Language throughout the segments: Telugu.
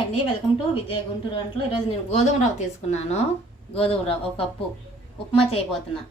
హాయ్ అండి, వెల్కమ్ టు విజయ గుంటూరు వంటలు. ఈరోజు నేను గోధుమ రవ్వ తీసుకున్నాను. గోధుమ రవ్వ ఒక కప్పు ఉప్మా చేయబోతున్నా.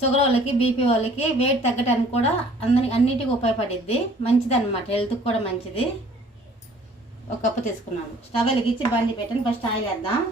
షుగర్ వాళ్ళకి, బీపీ వాళ్ళకి వెయిట్ తగ్గడానికి కూడా అన్నిటికీ ఉపయోగపడిద్ది. మంచిది అన్నమాట, హెల్త్కి కూడా మంచిది. ఒక కప్పు తీసుకున్నాను. స్టవ్ వెలిగించి బండి పెట్టాను. ఫస్ట్ ఆయిల్ వేద్దాం.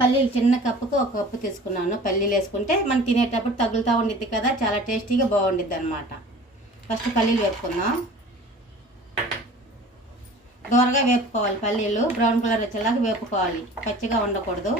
పల్లీలు చిన్న కప్పుకు ఒక కప్పు తీసుకున్నాను. పల్లీలు వేసుకుంటే మనం తినేటప్పుడు తగులుతూ ఉండిద్ది కదా, చాలా టేస్టీగా బాగుండిద్ది అనమాట. ఫస్ట్ పల్లీలు వేపుకుందాం. దోరగా వేపుకోవాలి. పల్లీలు బ్రౌన్ కలర్ వచ్చేలాగా వేపుకోవాలి, పచ్చిగా ఉండకూడదు.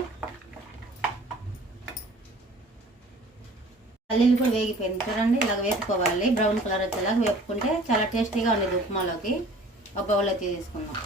పల్లీలు కూడా వేగిపోయింది చూడండి, ఇలాగ వేపుకోవాలి. బ్రౌన్ కలర్ వచ్చేలాగా వేపుకుంటే చాలా టేస్టీగా ఉండేది ఉప్మాలోకి. ఒక బౌల్లో తీసుకుందాం.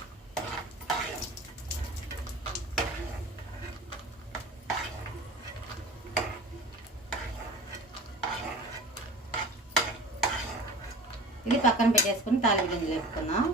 ఇది పక్కన పెట్టేసుకుని తాలింపు గింజలు వేసుకుందాం.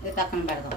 ఇది పక్కన పెడదాం.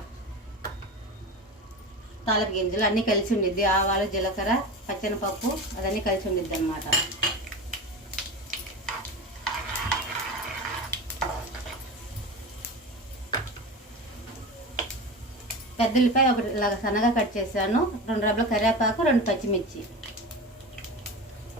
తాలింపు గింజలు అన్నీ కలిసి ఉండిద్ది. ఆవాలు, జీలకర్ర, పచ్చెనపప్పు అదన్నీ కలిసి ఉండిద్ది అన్నమాట. పెద్ద ఉల్లిపాయ ఒకటి ఇలాగ సన్నగా కట్ చేశాను. 2 రెబ్బల కరివేపాకు, 2 పచ్చిమిర్చి.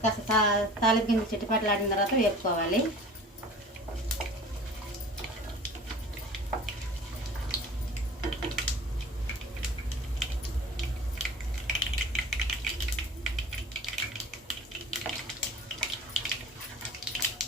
కాస్త తాలింపు గింజలు చిట్టుపట్లాడిన తర్వాత వేపుకోవాలి.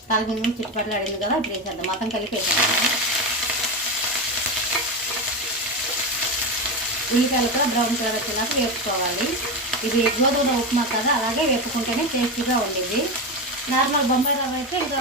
తాలింపు గింజలు చిట్టుపట్లాడింది కదా, ఇప్పుడు వేసేద్దాం. మొత్తం కలిపేసాను. ఉల్లిపాయలు కూడా బ్రౌన్ కలర్ వచ్చేలాగా వేపుకోవాలి. ఇది గోధుమ ఉప్మా కదా, అలాగే వేపుకుంటేనే టేస్టీగా ఉండేది. నార్మల్ బొంబాయి రవ్వ అయితే ఇంకా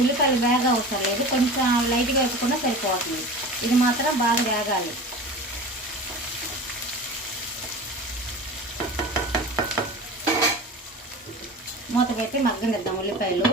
ఉల్లిపాయలు వేగా అవసరం లేదు, కొంచెం లైట్గా వేపుకున్నా సరిపోతుంది. ఇది మాత్రం బాగా వేగాలి. మూత పెట్టి మగ్గనిద్దాం. ఉల్లిపాయలు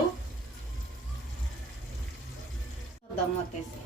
చూద్దాం మూతేసి.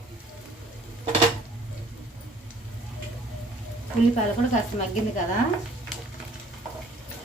ఉల్లిపాయలు కూడా కాస్త మగ్గింది కదా,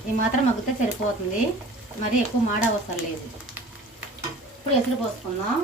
ఈ మాత్రం మగ్గితే సరిపోతుంది. మరి ఎక్కువ మాడ అవసరం లేదు. ఇప్పుడు ఎసురు పోసుకుందాం.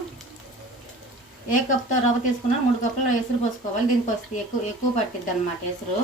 ఏ కప్తో రవ్వ తీసుకున్నా 3 కప్పులు ఎసురు పోసుకోవాలి. దీనికి వస్తే ఎక్కువ పట్టిద్ది అన్నమాట ఎసురు.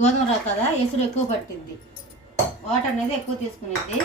గోధుమ రవ్వ కదా, ఎసురు ఎక్కువ పట్టిద్ది. వాటర్ అనేది ఎక్కువ తీసుకునేది.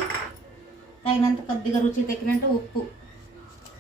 తగినంత కొద్దిగా రుచి తగ్గినట్టు ఉప్పు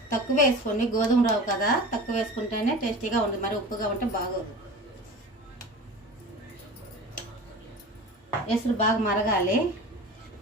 తక్కువ వేసుకోండి. గోధుమ రవ్వ కదా, తక్కువ వేసుకుంటేనే టేస్టీగా ఉంటుంది. మరి ఉప్పుగా ఉంటే బాగోదు. ఎసురు బాగా మరగాలి.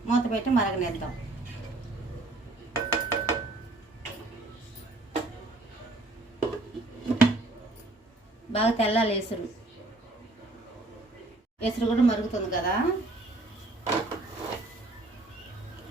మూత పెట్టి మరగనేద్దాం. బాగా తెల్లాలి ఎసురు. ఎసురు కూడా మరుగుతుంది కదా,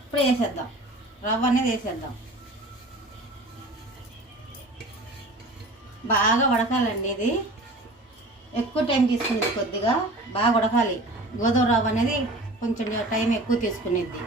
ఇప్పుడు వేసేద్దాం. రవ్వ అనేది వేసేద్దాం. బాగా ఉడకాలండి. ఇది ఎక్కువ టైం తీసుకునేది, కొద్దిగా బాగా ఉడకాలి. గోధుమ రవ్వ అనేది కొంచెం టైం ఎక్కువ తీసుకునేది,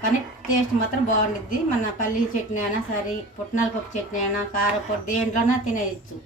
కానీ టేస్ట్ మాత్రం బాగుండిద్ది. మన పల్లీల చట్నీ అయినా సరే, పుట్నాల పప్పు చట్నీ అయినా, కారపొడి దేంట్లోనా తినేయచ్చు.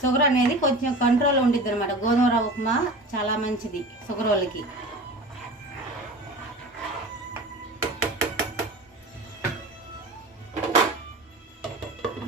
షుగర్ అనేది కొంచెం కంట్రోల్ ఉండిద్ది అనమాట. గోధుమ రవ్వ ఉప్మా చాలా మంచిది షుగర్ వాళ్ళకి.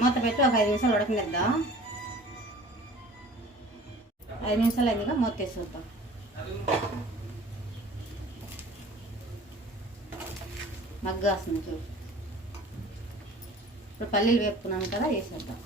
మూత పెట్టి ఒక 5 నిమిషాలు ఉడకనిద్దాం. 5 నిమిషాలు అయిందిగా, మూత తీసుకుంటాం. మగ్గు వస్తుంది చూడు. ఇప్పుడు పల్లీలు వేపుకున్నాం కదా, వేసేద్దాం.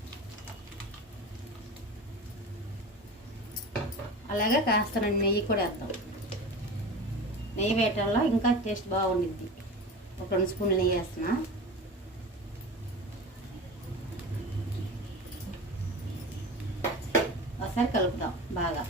అలాగే కాస్త నెయ్యి కూడా వేద్దాం. నెయ్యి వేయటంలో ఇంకా టేస్ట్ బాగుండిద్ది. ఒక 2 స్పూన్లు నెయ్యి వేస్తున్నా. ఒకసారి కలుపుదాం. బాగా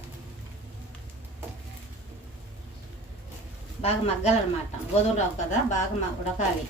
మగ్గాలన్నమాట. గోధుమ రవ్వ కదా, బాగా ఉడకాలి.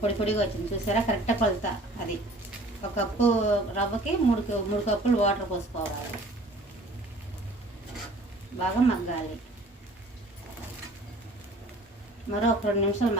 పొడి పొడిగా వచ్చింది చూసారా, కరెక్ట్ కొలత. అది 1 కప్పు రవ్వకి 3 కప్పులు వాటర్ పోసుకోవాలి. బాగా మగ్గాలి. మరో ఒక 2 నిమిషాలు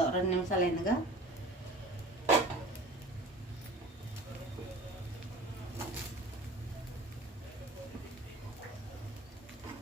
చూద్దాం 2 నిమిషాలు అయిందిగా.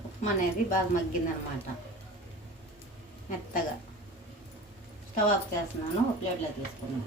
ఉప్మా అనేది బాగా మగ్గిందనమాట, మెత్తగా. స్టవ్ ఆఫ్ చేస్తున్నాను, ప్లేట్లో తీసుకున్నాను.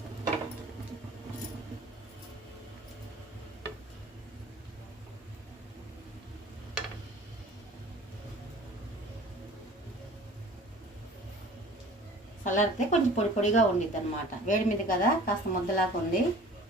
చల్లారితే కొంచెం పొడి పొడిగా ఉండిద్ది అనమాట. వేడి మీద కదా కాస్త ముద్దలాగా ఉండి,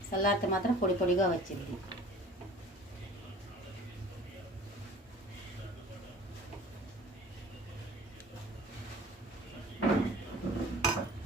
చల్లారితే మాత్రం పొడి పొడిగా వచ్చింది.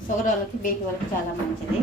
షుగర్ వాళ్ళకి బీపీ వాళ్ళకి చాలా మంచిది.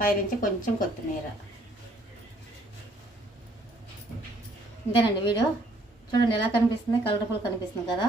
పైనుంచి కొంచెం కొత్తిమీర. ఇంతేనండి వీడియో. చూడండి ఎలా కనిపిస్తుంది, కలర్ఫుల్ కనిపిస్తుంది కదా.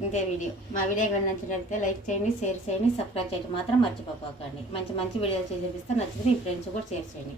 ఇంతే వీడియో. మా వీడియో కానీ నచ్చినట్లయితే లైక్ చేయండి, షేర్ చేయండి, సబ్స్క్రైబ్ చేయడం మాత్రం మర్చిపోకండి. మంచి మంచి వీడియోలు చేసి చూపిస్తే నచ్చితే మీ ఫ్రెండ్స్ కూడా షేర్ చేయండి.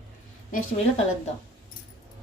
నెక్స్ట్ వీడియో కలుద్దాం.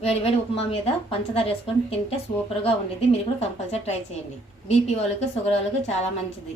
వేడి వేడి ఉప్మా మీద పంచదార వేసుకొని తింటే సూపర్గా ఉండిద్ది. మీరు కూడా కంపల్సరీ ట్రై చేయండి. బీపీ వాళ్ళకి, షుగర్ వాళ్ళకి చాలా మంచిది.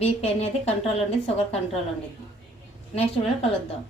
బీపీ అనేది కంట్రోల్ ఉండేది, షుగర్ కంట్రోల్ ఉండేది. నెక్స్ట్ వీడియో కలుద్దాం.